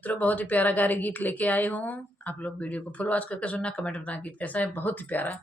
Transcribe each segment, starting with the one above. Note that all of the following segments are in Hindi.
मित्रों, बहुत ही प्यारा गारी गीत लेके आई हूँ। आप लोग वीडियो को फुल वॉच करके सुनना, कमेंट में बताना गीत कैसा है। बहुत ही प्यारा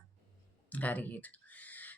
गारी गीत।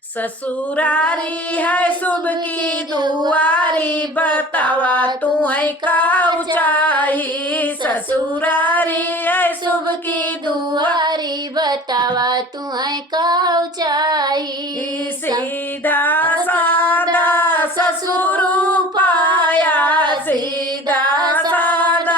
ससुरारी है शुभ की दुआरी, बतावा तू है का चाही। ससुरारी है शुभ की दुआरी, बतावा तू है का चाही। सीधा सादा ससुर पाया, सीधा सादा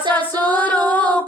ससुर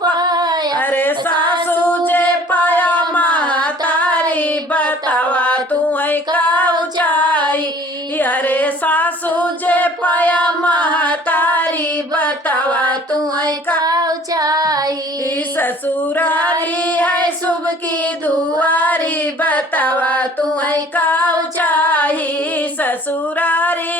पाया। अरे सासू जे पाया महतारी, बतावा तू है का चाही। अरे सासू जे पाया महतारी, बतावा तू है का चाही। ससुरारी है शुभ की दुआरी, बतावा तू है का चाही। ससुरारी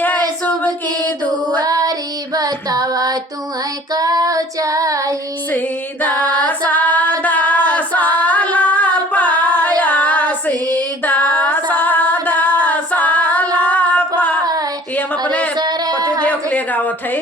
है शुभ की दुआरी, बतावा तू है का चाही। सीधा सादा साला पाया, सीधा सादा साला पाया। ये हम अपने पतिदेव के लिए गावत है।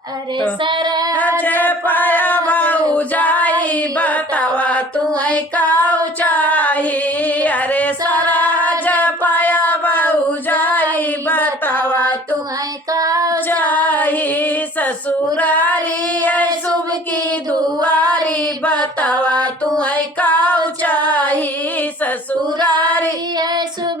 अरे सरहज पाया भाऊ जाई, बतावा तू है का चाही। अरे सरहज पाया भाऊ जाई, बतावा तू है का चाही। ससुरारी है शुभ की दुआरी, बतावा तू है का चाही। ससुरारी है शुभ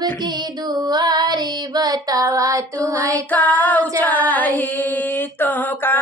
की दुआरी, बतावा तू है का चाही। तो का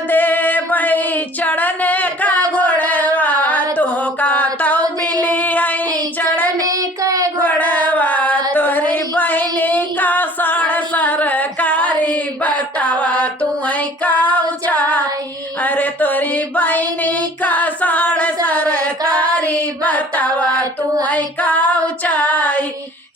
दे भाई चढ़ने का घोड़वा, तो का तो मिली है चढ़ने का घोड़वा। तोरी बहनी का साड़ सरकारी, बतावा तू है का चाही। अरे तोरी बहनी का साड़ सरकारी, बतावा तू है का चाही।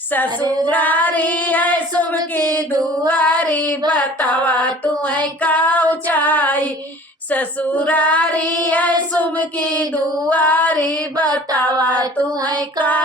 ससुरारी है शुभ की दुआरी, बतावा तू है का चाही। ससुरारी है शुभ की दुआरी, बतावा तू है का